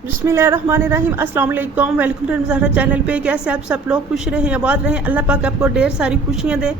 बिस्मिल्लाहिर्रहमानिर्रहीम। अस्सलाम वालेकुम। वेलकम टू ज़हरा चैनल पे। कैसे आप सब लोग खुश रहें, आबाद रहें, अल्लाह पाक आपको ढेर सारी खुशियाँ दे।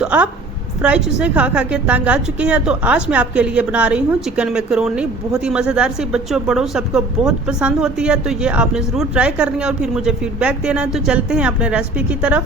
तो आप फ्राई चीज़ें खा खा के तंग आ चुके हैं, तो आज मैं आपके लिए बना रही हूँ चिकन मैकरोनी। बहुत ही मज़ेदार सी, बच्चों बड़ों सबको बहुत पसंद होती है। तो ये आपने ज़रूर ट्राई करनी है और फिर मुझे फीडबैक देना है। तो चलते हैं अपने रेसिपी की तरफ।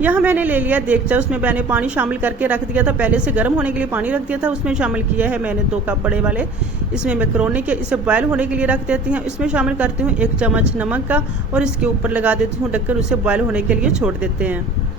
यहाँ मैंने ले लिया देगचा, उसमें मैंने पानी शामिल करके रख दिया था, पहले से गर्म होने के लिए पानी रख दिया था। उसमें शामिल किया है मैंने 2 कप बड़े वाले इसमें मैकरोनी के, इसे बॉयल होने के लिए रख देती हूँ। इसमें शामिल करती हूँ 1 चम्मच नमक का और इसके ऊपर लगा देती हूँ ढक्कन, उसे बॉयल होने के लिए छोड़ देते हैं।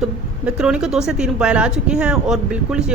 तो मैकरोनी को 2 से 3 बॉयल आ चुकी हैं और बिल्कुल ये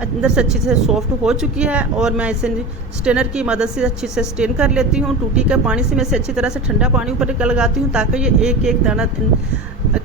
अंदर से अच्छी से सॉफ्ट हो चुकी है। और मैं इसे स्ट्रेनर की मदद से अच्छी से स्ट्रेन कर लेती हूँ। टूटी के पानी से मैं इसे अच्छी तरह से ठंडा पानी ऊपर लगाती हूँ, ताकि ये एक एक दाना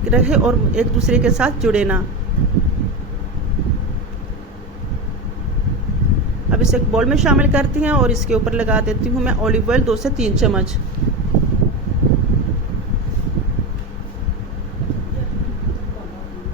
रहे और एक दूसरे के साथ जुड़े ना। अब इसे एक बाउल में शामिल करती हैं और इसके ऊपर लगा देती हूँ मैं ऑलिव ऑयल 2 से 3 चम्मच।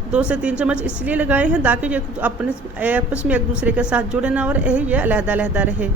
दो से 3 चम्मच इसलिए लगाए हैं ताकि ये अपने आपस में एक दूसरे के साथ जुड़े ना और ये अलहदा-अलहदा रहे।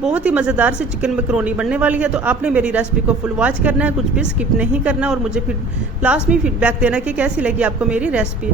बहुत ही मज़ेदार सी चिकन मैकरोनी बनने वाली है। तो आपने मेरी रेसिपी को फुल वॉच करना है, कुछ भी स्किप नहीं करना और मुझे फिर लास्ट में फीडबैक देना कि कैसी लगी आपको मेरी रेसिपी।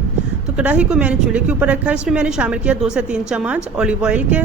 तो कढ़ाई को मैंने चूल्हे के ऊपर रखा है, इसमें मैंने शामिल किया 2 से 3 चम्मच ऑलिव ऑयल के।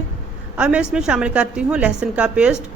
अब मैं इसमें शामिल करती हूँ लहसुन का पेस्ट,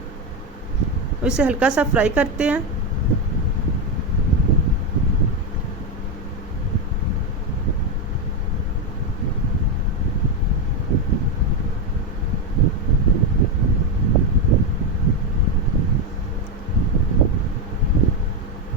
इसे हल्का सा फ्राई करते हैं।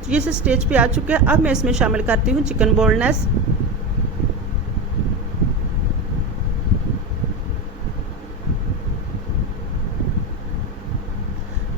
ये इस स्टेज पे आ चुके हैं। अब मैं इसमें शामिल करती हूँ चिकन बोनलेस।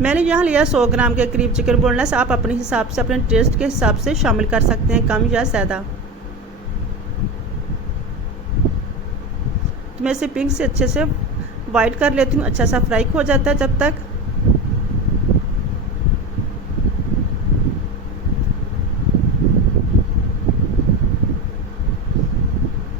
मैंने यहाँ लिया 100 ग्राम के करीब चिकन बोनलेस। आप अपने हिसाब से, अपने टेस्ट के हिसाब से शामिल कर सकते हैं, कम या ज़्यादा। तो मैं इसे पिंक से अच्छे से वाइट कर लेती हूँ, अच्छा सा फ्राई हो जाता है जब तक।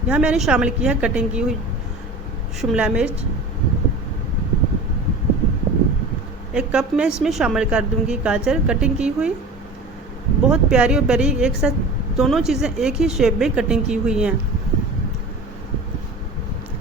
यहाँ मैंने शामिल किया कटिंग की हुई शिमला मिर्च। 1 कप में इसमें शामिल कर दूंगी गाजर कटिंग की हुई। बहुत प्यारी और बारीक एक साथ दोनों चीज़ें एक ही शेप में कटिंग की हुई हैं।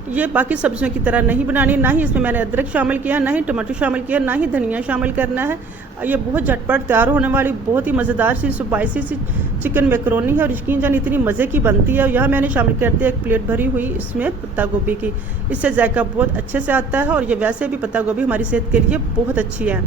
ये बाकी सब्जियों की तरह नहीं बनानी, ना ही इसमें मैंने अदरक शामिल किया, ना ही टमाटर शामिल किया, ना ही धनिया शामिल करना है। ये बहुत झटपट तैयार होने वाली बहुत ही मज़ेदार सी स्पाइसी सी चिकन मैकरोनी है और यकीन जान इतनी मज़े की बनती है। यहाँ मैंने शामिल कर दिया 1 प्लेट भरी हुई इसमें पत्ता गोभी की। इससे जायका बहुत अच्छे से आता है और ये वैसे भी पत्ता गोभी हमारी सेहत के लिए बहुत अच्छी है।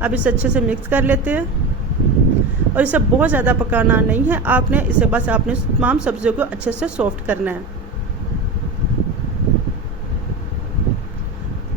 अब इसे अच्छे से मिक्स कर लेते हैं और इसे बहुत ज़्यादा पकाना नहीं है, आपने इसे बस आपने तमाम सब्जियों को अच्छे से सॉफ्ट करना है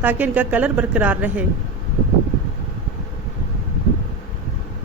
ताकि इनका कलर बरकरार रहे।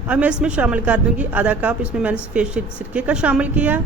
अब मैं इसमें शामिल कर दूंगी आधा कप, इसमें मैंने सफ़ेद सिरके का शामिल किया।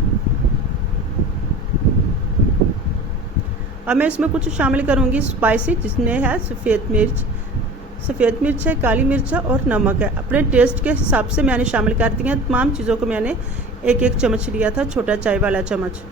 अब मैं इसमें कुछ शामिल करूंगी स्पाइसी, जिसमें है सफ़ेद मिर्च है, काली मिर्च है और नमक है। अपने टेस्ट के हिसाब से मैंने शामिल कर दिया। तमाम चीज़ों को मैंने 1-1 चम्मच लिया था, छोटा चाय वाला चम्मच।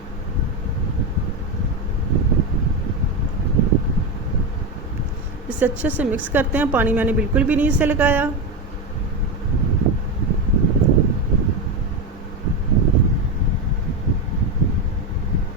इसे अच्छे से मिक्स करते हैं। पानी मैंने बिल्कुल भी नहीं इसे लगाया।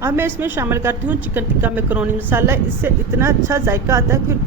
अब मैं इसमें शामिल करती हूँ चिकन टिक्का मैकरोनी मसाला। इससे इतना अच्छा जायका आता है, फिर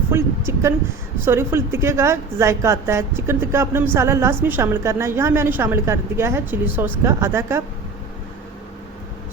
फुल टिक्के का जायका आता है। चिकन टिक्का अपना मसाला लास्ट में शामिल करना है। यहाँ मैंने शामिल कर दिया है चिली सॉस का आधा कप,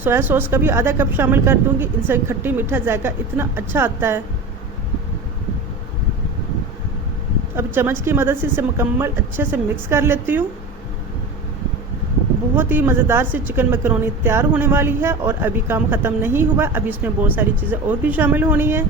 सोया सॉस का भी आधा कप शामिल कर दूँगी। इनसे खट्टी मीठा जायका इतना अच्छा आता है। अब चम्मच की मदद से इसे मुकम्मल अच्छे से मिक्स कर लेती हूँ। बहुत ही मज़ेदार सी चिकन मैकरोनी तैयार होने वाली है और अभी काम ख़त्म नहीं हुआ, अभी इसमें बहुत सारी चीज़ें और भी शामिल होनी है।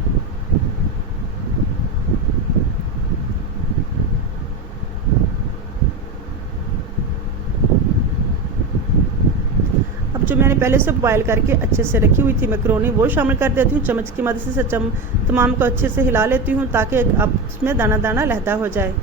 अब जो मैंने पहले से बॉयल करके अच्छे से रखी हुई थी मैकरोनी, वो शामिल कर देती हूँ। चम्मच की मदद से तमाम को अच्छे से हिला लेती हूँ ताकि अब इसमें दाना दाना लहदा हो जाए।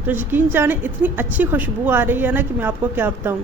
तो यकीन जाने इतनी अच्छी खुशबू आ रही है ना कि मैं आपको क्या बताऊं।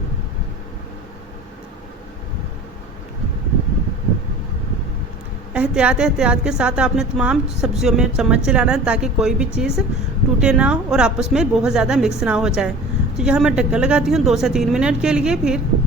एहतियात के साथ आपने तमाम सब्जियों में चम्मच चलाना है ताकि कोई भी चीज़ टूटे ना और आपस में बहुत ज़्यादा मिक्स ना हो जाए। तो यहाँ मैं ढक्कन लगाती हूँ 2 से 3 मिनट के लिए। फिर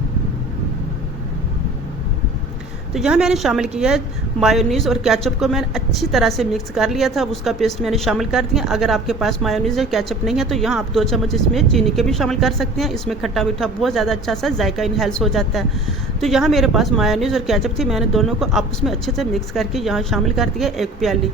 तो यहाँ मैंने शामिल किया है मायोनीज़ और केचप को मैंने अच्छी तरह से मिक्स कर लिया था। अब उसका पेस्ट मैंने शामिल कर दिया। अगर आपके पास मायोनीज़ या केचप नहीं है तो यहाँ आप 2 चम्मच इसमें चीनी के भी शामिल कर सकते हैं। इसमें खट्टा मीठा बहुत ज़्यादा अच्छा सा जायका इनहेल्स हो जाता है। तो यहाँ मेरे पास मायोनीज़ और केचप थी, मैंने दोनों को आपस में अच्छे से मिक्स करके यहाँ शामिल कर दिया 1 प्याली।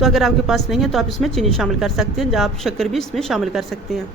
तो अगर आपके पास नहीं है तो आप इसमें चीनी शामिल कर सकते हैं, या आप शक्कर भी इसमें शामिल कर सकते हैं।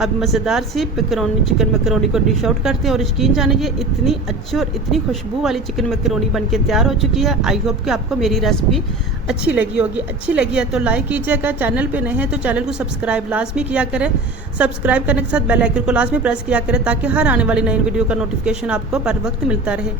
अब मज़ेदार सी चिकन मैकरोनी को डिश आउट करते हैं। और यकीन जाने ये इतनी अच्छी और इतनी खुशबू वाली चिकन मैकरोनी बनके तैयार हो चुकी है। आई होप कि आपको मेरी रेसिपी अच्छी लगी होगी। अच्छी लगी है तो लाइक कीजिएगा, चैनल पे नए हैं तो चैनल को सब्सक्राइब लाजमी किया करें। सब्सक्राइब करने के साथ बेल आइकन को लाजमी प्रेस किया करें ताकि हर आने वाली नई वीडियो का नोटिफिकेशन आपको बर वक्त मिलता रहे।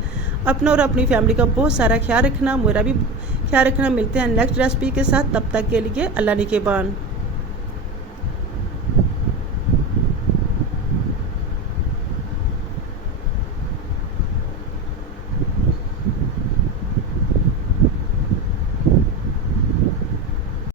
अपना और अपनी फैमिली का बहुत सारा ख्याल रखना, मेरा भी ख्याल रखना। मिलते हैं नेक्स्ट रेसिपी के साथ, तब तक के लिए अल्लाह निगहबान।